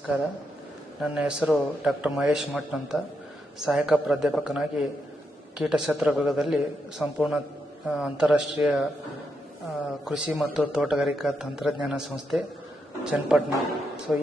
ನಮಸ್ಕಾರ. ನನ್ನ ಹೆಸರು ಡಾಕ್ಟರ್ ಮಹೇಶ್ ಮಠ್ ಅಂತ. ಸಹಾಯಕ ಪ್ರಾಧ್ಯಾಪಕನಾಗಿ ಕೀಟಶಾಸ್ತ್ರ ವಿಭಾಗದಲ್ಲಿ ಸಂಪೂರ್ಣ ಅಂತಾರಾಷ್ಟ್ರೀಯ ಕೃಷಿ ಮತ್ತು ತೋಟಗಾರಿಕಾ ತಂತ್ರಜ್ಞಾನ ಸಂಸ್ಥೆ ಚನ್ನಪಟ್ಟಣ.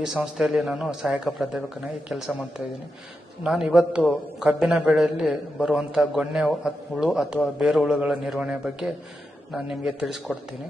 ಈ ಸಂಸ್ಥೆಯಲ್ಲಿ ನಾನು ಸಹಾಯಕ ಪ್ರಾಧ್ಯಾಪಕನಾಗಿ ಕೆಲಸ ಮಾಡ್ತಾ ಇದ್ದೀನಿ. ನಾನು ಇವತ್ತು ಕಬ್ಬಿನ ಬೆಳೆಯಲ್ಲಿ ಬರುವಂಥ ಗೊಣ್ಣೆ ಹುಳು ಅಥವಾ ಬೇರು ಹುಳುಗಳ ನಿರ್ವಹಣೆ ಬಗ್ಗೆ ನಾನು ನಿಮಗೆ ತಿಳಿಸ್ಕೊಡ್ತೀನಿ.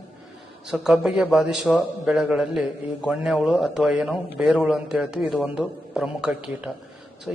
ಕಬ್ಬಿಗೆ ಬಾಧಿಸುವ ಬೆಳೆಗಳಲ್ಲಿ ಈ ಗೊಣ್ಣೆ ಹುಳು ಅಥವಾ ಏನು ಬೇರು ಹುಳು ಅಂತ ಹೇಳ್ತೀವಿ, ಇದು ಒಂದು ಪ್ರಮುಖ ಕೀಟ.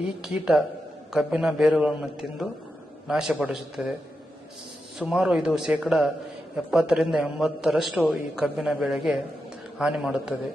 ಈ ಕೀಟ ಕಬ್ಬಿನ ಬೇರುಗಳನ್ನು ತಿಂದು ನಾಶಪಡಿಸುತ್ತದೆ. ಸುಮಾರು ಇದು 70-80% ಈ ಕಬ್ಬಿನ ಬೆಳೆಗೆ ಹಾನಿ ಮಾಡುತ್ತದೆ.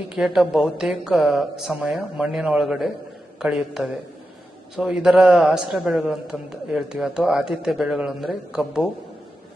ಈ ಕೀಟ ಬಹುತೇಕ ಸಮಯ ಮಣ್ಣಿನ ಒಳಗಡೆ ಕಳೆಯುತ್ತದೆ. ಇದರ ಆಶ್ರಯ ಬೆಳೆಗಳು ಅಂತಂದು ಹೇಳ್ತೀವಿ ಅಥವಾ ಆತಿಥ್ಯ ಬೆಳೆಗಳಂದರೆ ಕಬ್ಬು,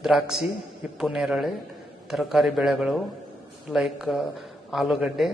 ದ್ರಾಕ್ಷಿ, ಹಿಪ್ಪು ನೇರಳೆ, ತರಕಾರಿ ಬೆಳೆಗಳು ಲೈಕ್ ಆಲೂಗಡ್ಡೆ,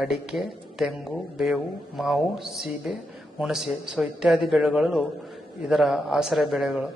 ಅಡಿಕೆ, ತೆಂಗು, ಬೇವು, ಮಾವು, ಸೀಬೆ, ಹುಣಸೆ ಇತ್ಯಾದಿ ಬೆಳೆಗಳು ಇದರ ಆಶ್ರಯ ಬೆಳೆಗಳು.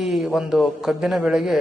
ಈ ಒಂದು ಕಬ್ಬಿನ ಬೆಳೆಗೆ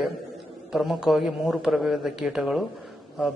ಪ್ರಮುಖವಾಗಿ 3 ಪ್ರಭೇದದ ಕೀಟಗಳು,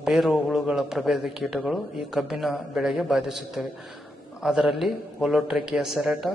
ಬೇರು ಹುಳುಗಳ ಪ್ರಭೇದದ ಕೀಟಗಳು ಈ ಕಬ್ಬಿನ ಬೆಳೆಗೆ ಬಾಧಿಸುತ್ತವೆ. ಅದರಲ್ಲಿ ಹೋಲೋಟ್ರೇಕಿಯಾ ಸೆರೆಟಾ,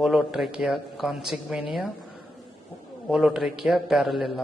ಹೋಲೋಟ್ರೇಕಿಯಾ ಕಾನ್ಸಿಗ್ಮೇನಿಯಾ, ಹೋಲೋಟ್ರೇಕಿಯಾ ಪ್ಯಾರಲೆಲ್ಲ.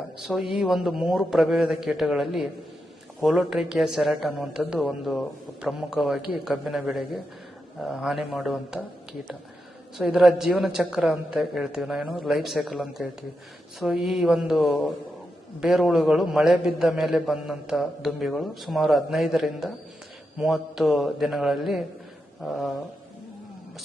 ಈ ಒಂದು 3 ಪ್ರಭೇದದ ಕೀಟಗಳಲ್ಲಿ ಹೋಲೋಟ್ರೇಕಿಯಾ ಸೆರೆಟಾ ಅನ್ನುವಂಥದ್ದು ಒಂದು ಪ್ರಮುಖವಾಗಿ ಕಬ್ಬಿನ ಬೆಳೆಗೆ ಹಾನಿ ಮಾಡುವಂಥ ಕೀಟ. ಇದರ ಜೀವನ ಚಕ್ರ ಅಂತ ಹೇಳ್ತೀವಿ, ನಾವೇನು ಲೈಫ್ ಸೈಕಲ್ ಅಂತ ಹೇಳ್ತೀವಿ. ಈ ಒಂದು ಬೇರು ಹುಳುಗಳು ಮಳೆ ಬಿದ್ದ ಮೇಲೆ ಬಂದಂಥ ದುಂಬಿಗಳು ಸುಮಾರು 15-30 ದಿನಗಳಲ್ಲಿ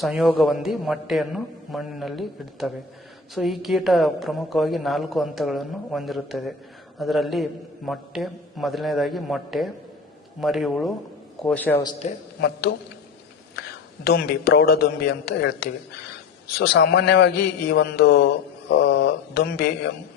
ಸಂಯೋಗ ಹೊಂದಿ ಮೊಟ್ಟೆಯನ್ನು ಮಣ್ಣಿನಲ್ಲಿ ಇಡ್ತವೆ. ಈ ಕೀಟ ಪ್ರಮುಖವಾಗಿ 4 ಹಂತಗಳನ್ನು ಹೊಂದಿರುತ್ತದೆ. ಅದರಲ್ಲಿ ಮೊದಲನೇದಾಗಿ ಮೊಟ್ಟೆ, ಮರಿಹುಳು, ಕೋಶಾವಸ್ಥೆ ಮತ್ತು ದುಂಬಿ, ಪ್ರೌಢ ದುಂಬಿ ಅಂತ ಹೇಳ್ತೀವಿ. ಸಾಮಾನ್ಯವಾಗಿ ಈ ಒಂದು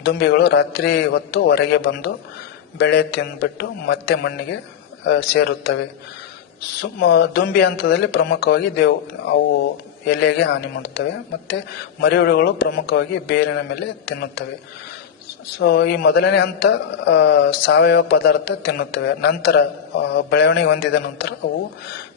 ದುಂಬಿಗಳು ರಾತ್ರಿ ಹೊತ್ತು ಹೊರಗೆ ಬಂದು ಬೆಳೆ ತಿಂದ್ಬಿಟ್ಟು ಮತ್ತೆ ಮಣ್ಣಿಗೆ ಸೇರುತ್ತವೆ. ದುಂಬಿ ಹಂತದಲ್ಲಿ ಪ್ರಮುಖವಾಗಿ ಅವು ಎಲೆಗೆ ಹಾನಿ ಮಾಡುತ್ತವೆ. ಮತ್ತೆ ಮರಿಹುಳುಗಳು ಪ್ರಮುಖವಾಗಿ ಬೇರಿನ ಮೇಲೆ ತಿನ್ನುತ್ತವೆ. ಈ ಮೊದಲನೇ ಹಂತ ಸಾವಯವ ಪದಾರ್ಥ ತಿನ್ನುತ್ತವೆ. ನಂತರ ಬೆಳವಣಿಗೆ ಹೊಂದಿದ ನಂತರ ಅವು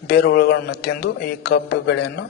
ಬೇರು ಹುಳುಗಳನ್ನು ತಿಂದು ಈ ಕಬ್ಬು ಬೆಳೆಯನ್ನು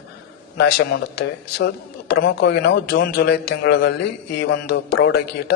ನಾಶ ಮಾಡುತ್ತವೆ. ಪ್ರಮುಖವಾಗಿ ನಾವು ಜೂನ್-ಜುಲೈ ತಿಂಗಳಲ್ಲಿ ಈ ಒಂದು ಪ್ರೌಢ ಕೀಟ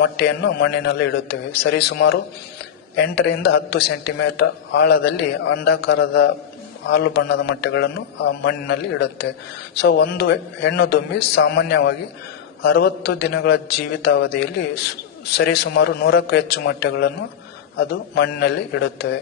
ಮೊಟ್ಟೆಯನ್ನು ಮಣ್ಣಿನಲ್ಲಿ ಇಡುತ್ತೇವೆ. ಸರಿಸುಮಾರು 8-10 ಸೆಂಟಿಮೀಟರ್ ಆಳದಲ್ಲಿ ಅಂಡಾಕಾರದ ಹಾಲು ಬಣ್ಣದ ಮೊಟ್ಟೆಗಳನ್ನು ಆ ಮಣ್ಣಿನಲ್ಲಿ ಇಡುತ್ತೆ. ಒಂದು ಹೆಣ್ಣು ದುಂಬಿ ಸಾಮಾನ್ಯವಾಗಿ 60 ದಿನಗಳ ಜೀವಿತಾವಧಿಯಲ್ಲಿ ಸರಿಸುಮಾರು 100ಕ್ಕೂ ಹೆಚ್ಚು ಮೊಟ್ಟೆಗಳನ್ನು ಅದು ಮಣ್ಣಿನಲ್ಲಿ ಇಡುತ್ತದೆ.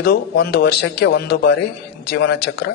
ಇದು 1 ವರ್ಷಕ್ಕೆ 1 ಬಾರಿ ಜೀವನ ಚಕ್ರ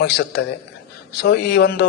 ಮುಗಿಸುತ್ತದೆ. ಈ ಒಂದು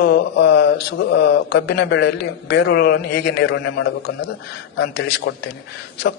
ಕಬ್ಬಿನ ಬೆಳೆಯಲ್ಲಿ ಬೇರುಗಳನ್ನು ಹೇಗೆ ನಿರ್ವಹಣೆ ಮಾಡಬೇಕು ಅನ್ನೋದು ನಾನು ತಿಳಿಸ್ಕೊಡ್ತೇನೆ.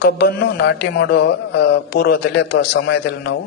ಕಬ್ಬನ್ನು ನಾಟಿ ಮಾಡುವ ಪೂರ್ವದಲ್ಲಿ ಅಥವಾ ಸಮಯದಲ್ಲಿ ನಾವು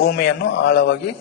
ಭೂಮಿಯನ್ನು ಆಳವಾಗಿ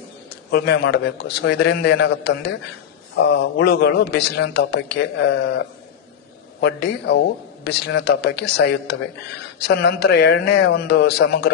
ಉಳುಮೆ ಮಾಡಬೇಕು. ಇದರಿಂದ ಏನಾಗುತ್ತಂದ್ರೆ ಹುಳುಗಳು ಬಿಸಿಲಿನ ತಾಪಕ್ಕೆ ಒಡ್ಡಿ ಅವು ಬಿಸಿಲಿನ ತಾಪಕ್ಕೆ ಸಾಯುತ್ತವೆ. ನಂತರ ಎರಡನೇ ಒಂದು ಸಮಗ್ರ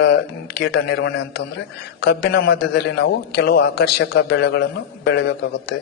ಕೀಟ ನಿರ್ವಹಣೆ ಅಂತಂದ್ರೆ ಕಬ್ಬಿನ ಮಧ್ಯದಲ್ಲಿ ನಾವು ಕೆಲವು ಆಕರ್ಷಕ ಬೆಳೆಗಳನ್ನು ಬೆಳಿಬೇಕಾಗುತ್ತೆ.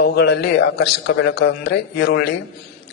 ಅವುಗಳಲ್ಲಿ ಆಕರ್ಷಕ ಬೆಳೆಗಳಂದ್ರೆ ಈರುಳ್ಳಿ,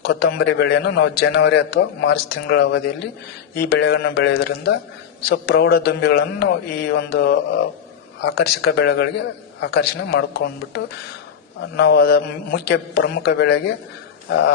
ಕೊತ್ತಂಬರಿ ಬೆಳೆಯನ್ನು ನಾವು ಜನವರಿ ಅಥವಾ ಮಾರ್ಚ್ ತಿಂಗಳ ಅವಧಿಯಲ್ಲಿ ಈ ಬೆಳೆಗಳನ್ನು ಬೆಳೆಯೋದ್ರಿಂದ ಪ್ರೌಢ ದುಂಬಿಗಳನ್ನು ನಾವು ಈ ಒಂದು ಆಕರ್ಷಕ ಬೆಳೆಗಳಿಗೆ ಆಕರ್ಷಣೆ ಮಾಡ್ಕೊಂಡ್ಬಿಟ್ಟು ನಾವು ಪ್ರಮುಖ ಬೆಳೆಗೆ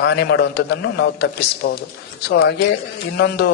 ಹಾನಿ ಮಾಡುವಂಥದ್ದನ್ನು ನಾವು ತಪ್ಪಿಸಬಹುದು. ಹಾಗೆ ಇನ್ನೊಂದು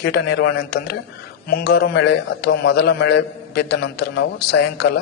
ಕೀಟ ನಿರ್ವಹಣೆ ಅಂತಂದ್ರೆ ಮುಂಗಾರು ಮಳೆ ಅಥವಾ ಮೊದಲ ಮಳೆ ಬಿದ್ದ ನಂತರ ನಾವು ಸಾಯಂಕಾಲ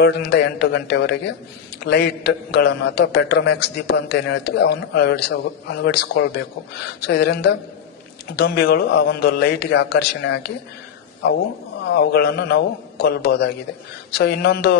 7-8 ಗಂಟೆವರೆಗೆ ಲೈಟ್ಗಳನ್ನು ಅಥವಾ ಪೆಟ್ರೋಮ್ಯಾಕ್ಸ್ ದೀಪ ಅಂತ ಏನ್ ಹೇಳ್ತೀವಿ ಅವನ್ನು ಅಳವಡಿಸಿಕೊಳ್ಬೇಕು. ಇದರಿಂದ ದುಂಬಿಗಳು ಆ ಒಂದು ಲೈಟ್ಗೆ ಆಕರ್ಷಣೆ ಆಗಿ ಅವುಗಳನ್ನು ನಾವು ಕೊಲ್ಲಬಹುದಾಗಿದೆ. ಇನ್ನೊಂದು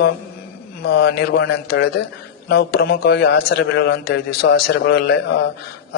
ನಿರ್ವಹಣೆ ಅಂತ ಹೇಳಿದ್ರೆ ನಾವು ಪ್ರಮುಖವಾಗಿ ಆಸರೆ ಬೆಳೆಗಳು ಅಂತ ಹೇಳಿದ್ವಿ. ಆಸರೆ ಬೆಳೆಗಳ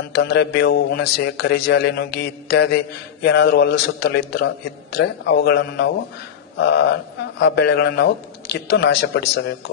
ಅಂತಂದ್ರೆ ಬೇವು, ಹುಣಸೆ, ಕರಿಜಾಲಿ, ನುಗ್ಗಿ ಇತ್ಯಾದಿ ಏನಾದ್ರೂ ಹೊಲ ಸುತ್ತಲೂ ಇದ್ರೆ ಅವುಗಳನ್ನು ನಾವು ಆ ಬೆಳೆಗಳನ್ನು ನಾವು ಕಿತ್ತು ನಾಶಪಡಿಸಬೇಕು.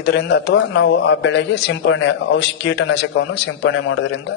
ಇದರಿಂದ ಅಥವಾ ನಾವು ಆ ಬೆಳೆಗೆ ಸಿಂಪರಣೆ ಕೀಟನಾಶಕವನ್ನು ಸಿಂಪರಣೆ ಮಾಡೋದ್ರಿಂದ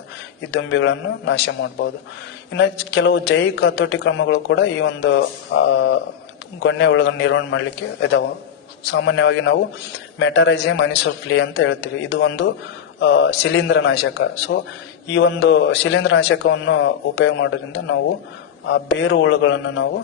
ಈ ದುಂಬಿಗಳನ್ನು ನಾಶ ಮಾಡಬಹುದು. ಇನ್ನು ಕೆಲವು ಜೈವಿಕ ಹತೋಟಿ ಕ್ರಮಗಳು ಕೂಡ ಈ ಒಂದು ಗೊಣ್ಣೆ ಹುಳುಗಳನ್ನು ನಿರ್ವಹಣೆ ಮಾಡಲಿಕ್ಕೆ ಇದಾವೆ. ಸಾಮಾನ್ಯವಾಗಿ ನಾವು ಮೆಟಾರೈಸಿಯಂ ಅನಿಸೋಫ್ಲಿ ಅಂತ ಹೇಳ್ತೀವಿ. ಇದು ಒಂದು ಶಿಲೀಂಧ್ರನಾಶಕ. ಈ ಒಂದು ಶಿಲೀಂಧ್ರನಾಶಕವನ್ನು ಉಪಯೋಗ ಮಾಡೋದ್ರಿಂದ ನಾವು ಆ ಬೇರು ಹುಳುಗಳನ್ನು ನಾವು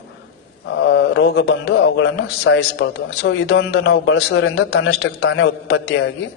ರೋಗ ಬಂದು ಅವುಗಳನ್ನು ಸಾಯಿಸಬಹುದು. ಸೊ ಇದೊಂದು ನಾವು ಬಳಸೋದ್ರಿಂದ ತನ್ನಷ್ಟಕ್ಕೆ ತಾನೇ ಉತ್ಪತ್ತಿಯಾಗಿ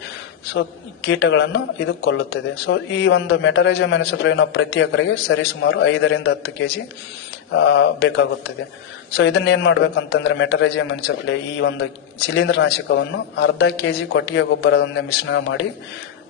ಸೊ ಕೀಟಗಳನ್ನು ಇದು ಕೊಲ್ಲುತ್ತದೆ. ಸೊ ಈ ಒಂದು ಮೆಟರೈಜಾ ಮೆಣಸುಪ್ರೇ ನಾವು ಪ್ರತಿ ಎಕರೆಗೆ ಸರಿಸುಮಾರು 5ರಿಂದ 10 ಕೆಜಿ ಬೇಕಾಗುತ್ತದೆ. ಸೊ ಇದನ್ನ ಏನ್ ಮಾಡ್ಬೇಕಂತಂದ್ರೆ ಮೆಟರೈಜಾ ಮೆಣಸುಪ್ರೇ ಈ ಒಂದು ಶಿಲೀಂಧ್ರನಾಶಕವನ್ನು ಅರ್ಧ ಕೆಜಿ ಕೊಟ್ಟಿಗೆ ಗೊಬ್ಬರದೊಂದಿಗೆ ಮಿಶ್ರಣ ಮಾಡಿ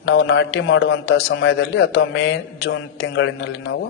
ನಾವು ನಾಟಿ ಮಾಡುವಂತಹ ಸಮಯದಲ್ಲಿ ಅಥವಾ ಮೇ ಜೂನ್ ತಿಂಗಳಿನಲ್ಲಿ ನಾವು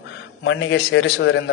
ಮಣ್ಣಿಗೆ ಸೇರಿಸುವುದರಿಂದ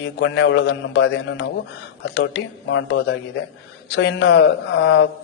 ಈ ಗೊಣ್ಣೆ ಹುಳುಗನ್ನ ಬಾಧೆಯನ್ನು ನಾವು ಹತೋಟಿ ಮಾಡಬಹುದಾಗಿದೆ. ಸೊ ಇನ್ನು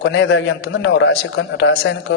ಕೊನೆಯದಾಗಿ ಅಂತಂದ್ರೆ ನಾವು ರಾಸಾಯನಿಕ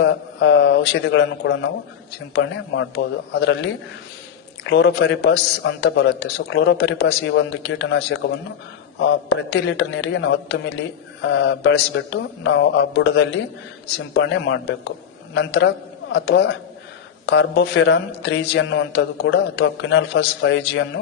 ಔಷಧಿಗಳನ್ನು ಕೂಡ ನಾವು ಸಿಂಪಡಣೆ ಮಾಡಬಹುದು. ಅದರಲ್ಲಿ ಕ್ಲೋರೋಪರಿಪಾಸ್ ಅಂತ ಬರುತ್ತೆ. ಸೊ ಕ್ಲೋರೋಪರಿಪಾಸ್ ಈ ಒಂದು ಕೀಟನಾಶಕವನ್ನು ಪ್ರತಿ ಲೀಟರ್ ನೀರಿಗೆ ನಾವು 10 ಮಿಲಿ ಬೆಳೆಸಿಬಿಟ್ಟು ನಾವು ಆ ಬುಡದಲ್ಲಿ ಸಿಂಪಡಣೆ ಮಾಡಬೇಕು. ನಂತರ ಅಥವಾ ಕಾರ್ಬೋಫಿರಾನ್ 3G ಅನ್ನುವಂಥದ್ದು ಕೂಡ ಅಥವಾ ಕ್ವಿನಾಲ್ಫಾಸ್ 5G ಅನ್ನು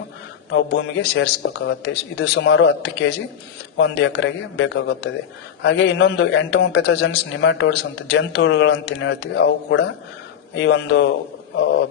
ನಾವು ಭೂಮಿಗೆ ಸೇರಿಸಬೇಕಾಗುತ್ತೆ. ಇದು ಸುಮಾರು 10 ಕೆಜಿ 1 ಎಕರೆಗೆ ಬೇಕಾಗುತ್ತದೆ. ಹಾಗೆ ಇನ್ನೊಂದು ಎಂಟೋಮೋಪೆಥೋಜನ್ಸ್ ನಿಮ್ಯಾಟೋಡ್ಸ್ ಅಂತ ಜಂತು ಹುಳುಗಳು ಅಂತ ಹೇಳ್ತೀವಿ, ಅವು ಕೂಡ ಈ ಒಂದು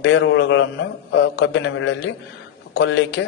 ಬೇರು ಹುಳುಗಳನ್ನು ಕಬ್ಬಿನ ಬೆಳೆಯಲ್ಲಿ ಕೊಲ್ಲಿಕ್ಕೆ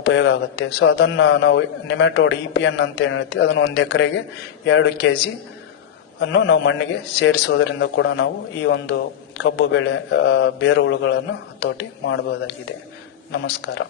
ಉಪಯೋಗ ಆಗುತ್ತೆ. ಸೊ ಅದನ್ನ ನಾವು ನಿಮ್ಯಾಟೋಡ್ EPN ಅಂತ ಹೇಳ್ತೀವಿ, ಅದನ್ನು 1 ಎಕರೆಗೆ 2 ಕೆಜಿ ಅನ್ನು ನಾವು ಮಣ್ಣಿಗೆ ಸೇರಿಸುವುದರಿಂದ ಕೂಡ ನಾವು ಈ ಒಂದು ಕಬ್ಬು ಬೆಳೆ ಬೇರು ಹುಳುಗಳನ್ನು ಹತೋಟಿ ಮಾಡಬಹುದಾಗಿದೆ. ನಮಸ್ಕಾರ.